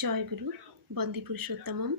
জয়গুরু বন্দে পুরুষোত্তমম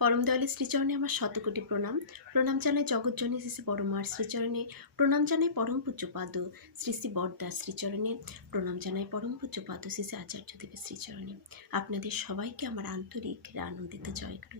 পরম দয়ালের শ্রীচরণে আমার শতকোটি প্রণাম। প্রণাম জানাই জগৎজনী শ্রী শ্রী পরমার শ্রীচরণে, প্রণাম জানাই পরম পূজ্যপাদ শ্রী শ্রী বরদাস শ্রীচরণে, প্রণাম জানাই পরম পূজ্যপাদ শ্রী শ্রী আচার্যদেবের শ্রীচরণে। আপনাদের সবাইকে আমার আন্তরিক আনন্দিত জয়গুরু।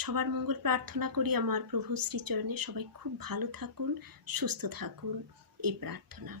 সবার মঙ্গল প্রার্থনা করি আমার প্রভু শ্রীচরণে। সবাই খুব ভালো থাকুন, সুস্থ থাকুন, এই প্রার্থনা।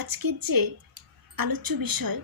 আজকের যে আলোচ্য বিষয়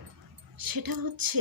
সেটা হচ্ছে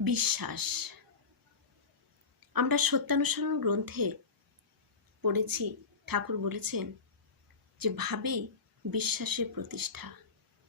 বিশ্বাস। আমরা সত্যানুসরণ গ্রন্থে পড়েছি, ঠাকুর বলেছেন যে ভাবেই বিশ্বাসের প্রতিষ্ঠা,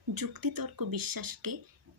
যুক্তিতর্ক বিশ্বাসকে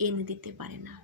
এনে দিতে পারে না।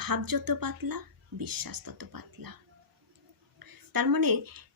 ভাব যত পাতলা, বিশ্বাস তত পাতলা। তার মানে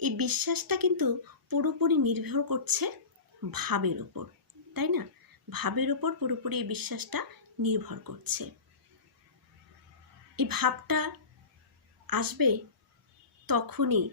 এই বিশ্বাসটা কিন্তু পুরোপুরি নির্ভর করছে ভাবের উপর, তাই না? ভাবের উপর পুরোপুরি এই বিশ্বাসটা নির্ভর করছে। এই ভাবটা আসবে তখনই,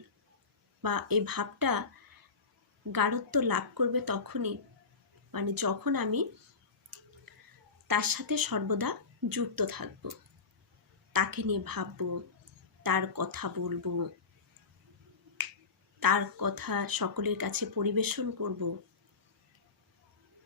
বা এই ভাবটা গাঢ়ত্ব লাভ করবে তখনই, মানে যখন আমি তার সাথে সর্বদা যুক্ত থাকব, তাকে নিয়ে ভাবব, তার কথা বলবো, তার কথা সকলের কাছে পরিবেশন করব।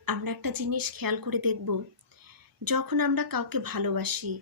আমরা একটা জিনিস খেয়াল করে দেখব, যখন আমরা কাউকে ভালোবাসি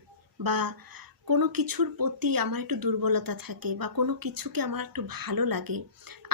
বা কোনো কিছুর প্রতি আমার একটু দুর্বলতা থাকে বা কোনো কিছুকে আমার একটু ভালো লাগে,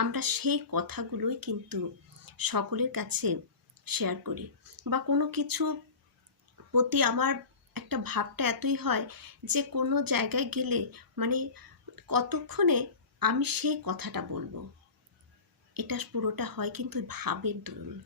আমরা সেই কথাগুলোই কিন্তু সকলের কাছে শেয়ার করি। বা কোনো কিছু প্রতি আমার একটা ভাবটা এতই হয় যে কোনো জায়গায় গেলে মানে কতক্ষণে আমি সেই কথাটা বলবো। এটা পুরোটা হয় কিন্তু ভাবের দরুন।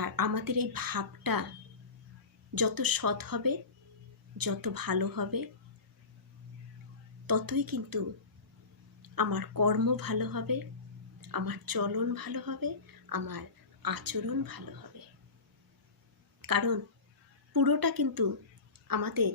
আর আমাদের এই ভাবটা যত সৎ হবে, যত ভালো হবে, ততই কিন্তু আমার কর্ম ভালো হবে, আমার চলন ভালো হবে, আমার আচরণ ভালো হবে। কারণ পুরোটা কিন্তু আমাদের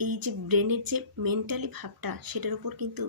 এই যে ব্রেনের যে মেন্টালি ভাবটা, সেটার উপর কিন্তু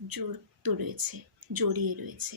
জড়িত রয়েছে, জড়িয়ে রয়েছে।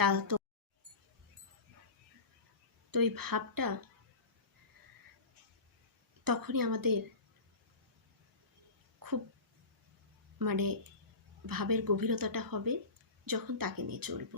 তা তো এই ভাবটা তখনই আমাদের খুব মানে ভাবের গভীরতাটা হবে যখন তাকে নিয়ে চলব।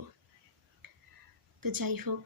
তো যাই হোক,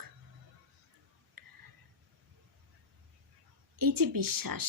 এই যে বিশ্বাস,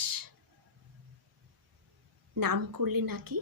নাম করলে নাকি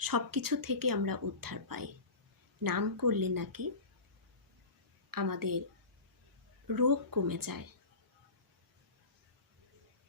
সব কিছু থেকে আমরা উদ্ধার পাই, নাম করলে নাকি আমাদের রোগ কমে যায়,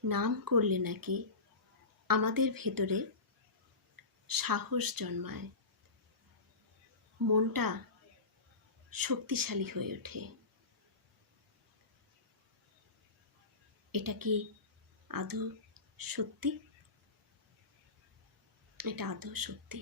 নাম করলে নাকি আমাদের ভেতরে সাহস জন্মায়, মনটা শক্তিশালী হয়ে ওঠে। এটা কি আদৌ সত্যি? এটা আদৌ সত্যি।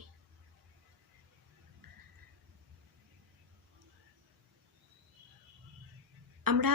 আমরা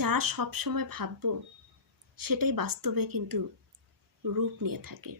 যা সব সময় ভাবব সেটাই বাস্তবে কিন্তু রূপ নিয়ে থাকে।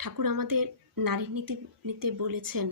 ঠাকুর আমাদের নারী নীতিতে বলেছেন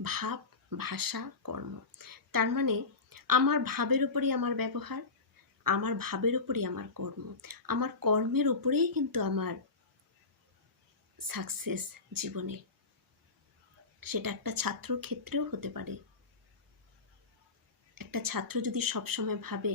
ভাব, ভাষা, কর্ম। তার মানে আমার ভাবের উপরই আমার ব্যবহার, আমার ভাবের উপরই আমার কর্ম, আমার কর্মের উপরেই কিন্তু আমার সাকসেস জীবনে। সেটা একটা ছাত্রর ক্ষেত্রেও হতে পারে। একটা ছাত্র যদি সবসময় ভাবে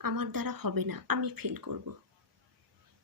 আমার দ্বারা হবে না, আমি ফেল করব,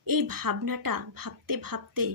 এই ভাবনাটা ভাবতে ভাবতে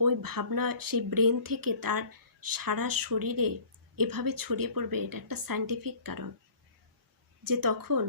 ওই ভাবনা সেই ব্রেন থেকে তার সারা শরীরে এভাবে ছড়িয়ে পড়বে। এটা একটা সায়েন্টিফিক কারণ যে তখন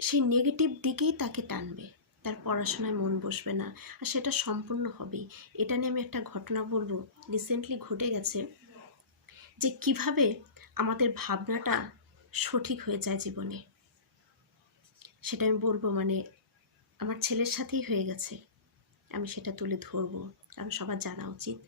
সেই নেগেটিভ দিকেই তাকে টানবে, তার পড়াশোনায় মন বসবে না, আর সেটা সম্পূর্ণ হবেই। এটা নিয়ে আমি একটা ঘটনা বলবো, রিসেন্টলি ঘটে গেছে, যে কিভাবে আমাদের ভাবনাটা সঠিক হয়ে যায় জীবনে। সেটা আমি বলবো, মানে আমার ছেলের সাথেই হয়ে গেছে, আমি সেটা তুলে ধরবো, কারণ সবার জানা উচিত।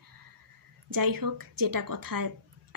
যাই হোক, যেটা কথায়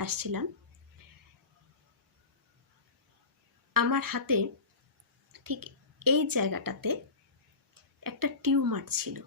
আসছিলাম, আমার হাতে ঠিক এই জায়গাটাতে একটা টিউমার ছিল।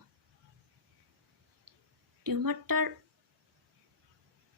টিউমারটার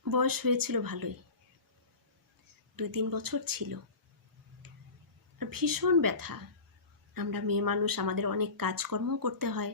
বয়স হয়েছিল ভালোই, 2-3 বছর ছিল। আর ভীষণ ব্যথা। আমরা মেয়ে মানুষ, আমাদের অনেক কাজকর্ম করতে হয়,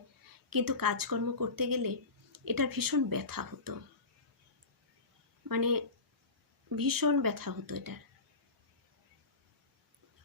কিন্তু কাজকর্ম করতে গেলে এটার ভীষণ ব্যথা হতো, মানে ভীষণ ব্যথা হতো এটার।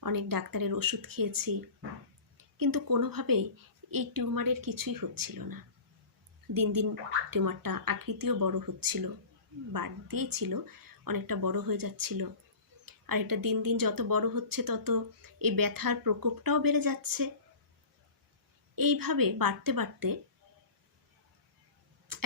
অনেক ডাক্তারের ওষুধ খেয়েছি, কিন্তু কোনোভাবেই এই টিউমারের কিছুই হচ্ছিল না। দিন দিন টিউমারটা আকৃতিও বড় হচ্ছিল, বাড়তেই ছিল, অনেকটা বড় হয়ে যাচ্ছিল। আর এটা দিন দিন যত বড় হচ্ছে তত এই ব্যথার প্রকোপটাও বেড়ে যাচ্ছে। এইভাবে বাড়তে বাড়তে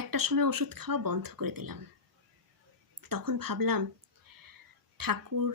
একটা সময় ওষুধ খাওয়া বন্ধ করে দিলাম। তখন ভাবলাম, ঠাকুর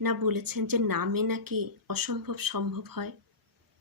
না বলেছেন যে নামে নাকি অসম্ভব সম্ভব হয়।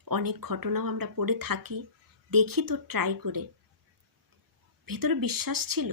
অনেক ঘটনাও আমরা পড়ে থাকি, দেখি তো ট্রাই করে। ভেতরে বিশ্বাস ছিল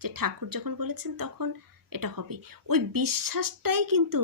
যে ঠাকুর যখন বলেছেন তখন এটা হবে। ওই বিশ্বাসটাই কিন্তু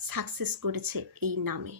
সাকসেস করেছে এই নামে।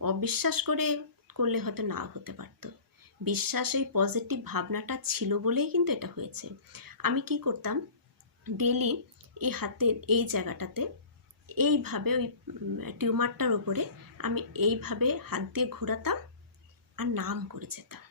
অবিশ্বাস করলে হয়তো নাও হতে পারত। বিশ্বাস, এই পজিটিভ ভাবনাটা ছিল বলেই কিন্তু এটা হয়েছে। আমি কি করতাম, ডেলি এই হাতের এই জায়গাটাতে এইভাবে ওই টিউমারটার ওপরে আমি এইভাবে হাত দিয়ে ঘোরাতাম আর নাম করে যেতাম।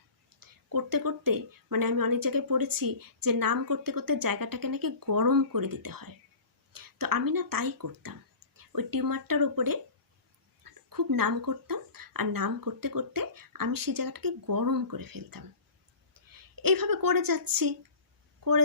করতে করতে, মানে আমি অনেক জায়গায় পড়েছি যে নাম করতে করতে জায়গাটাকে নাকি গরম করে দিতে হয়। তো আমি না তাই করতাম, ওই টিউমারটার ওপরে খুব নাম করতাম, আর নাম করতে করতে আমি সেই জায়গাটাকে গরম করে ফেলতাম। এইভাবে করে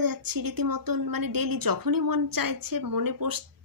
যাচ্ছি রীতিমতন, মানে ডেলি যখনই মন চাইছে, মনে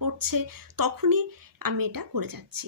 পড়ছে, তখনই আমি এটা করে যাচ্ছি।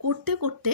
করতে করতে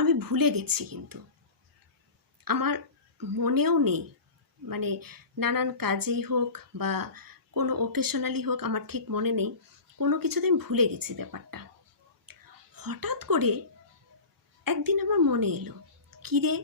আমি ভুলে গেছি, কিন্তু আমার মনেও নেই, মানে নানান কাজেই হোক বা কোনো ওকেশনালি হোক, আমার ঠিক মনে নেই, কোনো কিছুতে আমি ভুলে গেছি ব্যাপারটা। হঠাৎ করে একদিন আমার মনে এলো, কী রে,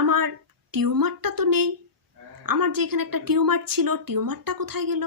আমার টিউমারটা তো নেই, আমার যেখানে একটা টিউমার ছিল, টিউমারটা কোথায় গেল?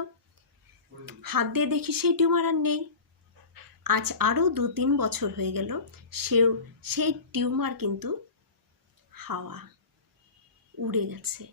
হাত দিয়ে দেখি সেই টিউমার আর নেই। আজ আরও 2-3 বছর হয়ে গেল, সেই টিউমার কিন্তু হাওয়া উড়ে গেছে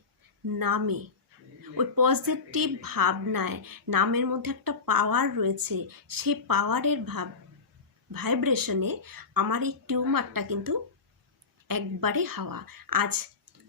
নামে। ওই পজিটিভ ভাবনায়, নামের মধ্যে একটা পাওয়ার রয়েছে, সেই পাওয়ারের ভাইব্রেশনে আমার এই টিউমারটা কিন্তু একবারে হাওয়া। আজ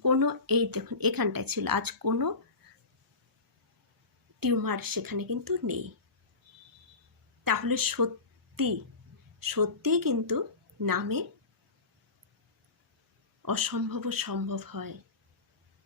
কোনো, এই দেখুন এখানটায় ছিল, আজ কোনো টিউমার সেখানে কিন্তু নেই। তাহলে সত্যি কিন্তু নামে অসম্ভব সম্ভব হয়।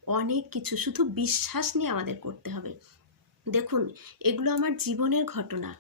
অনেক কিছু শুধু বিশ্বাস নিয়ে আমাদের করতে হবে। দেখুন, এগুলো আমার জীবনের ঘটনা।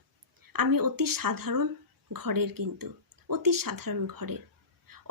আমি অতি সাধারণ ঘরের, কিন্তু অতি সাধারণ ঘরের।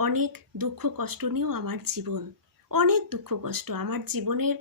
অনেক দুঃখ কষ্ট নিয়েও আমার জীবন, অনেক দুঃখ কষ্ট। আমার জীবনের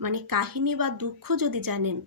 মানে কাহিনী বা দুঃখ যদি জানেন,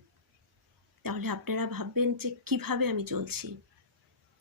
তাহলে আপনারা ভাববেন যে কিভাবে আমি চলছি।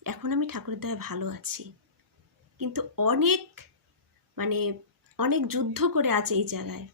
এখন আমি ঠাকুরের দয়ায় ভালো আছি, কিন্তু অনেক যুদ্ধ করে আছে এই জায়গায়।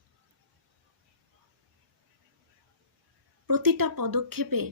প্রতিটা পদক্ষেপে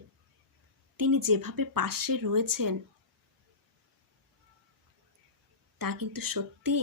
তিনি যেভাবে পাশে রয়েছেন, তা কিন্তু সত্যি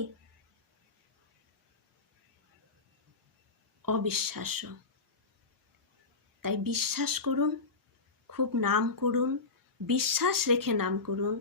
অবিশ্বাস্য। তাই বিশ্বাস করুন, খুব নাম করুন, বিশ্বাস রেখে নাম করুন,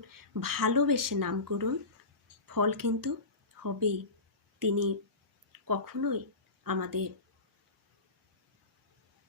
ভালোবেসে নাম করুন, ফল কিন্তু হবেই। তিনি কখনোই আমাদের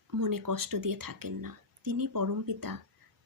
মনে কষ্ট দিয়ে থাকেন না। তিনি পরমপিতা,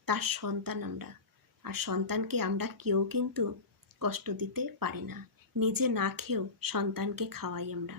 তার সন্তান আমরা। আর সন্তানকে আমরা কেউ কিন্তু কষ্ট দিতে পারি না। নিজে না খেয়েও সন্তানকে খাওয়াই আমরা।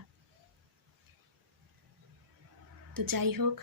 তো যাই হোক,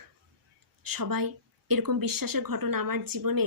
সবাই এরকম বিশ্বাসের ঘটনা আমার জীবনে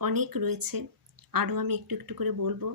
অনেক রয়েছে, আরও আমি একটু একটু করে বলবো।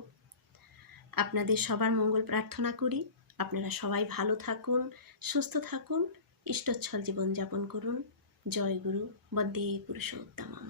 আপনাদের সবার মঙ্গল প্রার্থনা করি। আপনারা সবাই ভালো থাকুন, সুস্থ থাকুন, ইষ্টচ্ছল জীবনযাপন করুন। জয় গুরু, বন্দে পুরুষোত্তমম।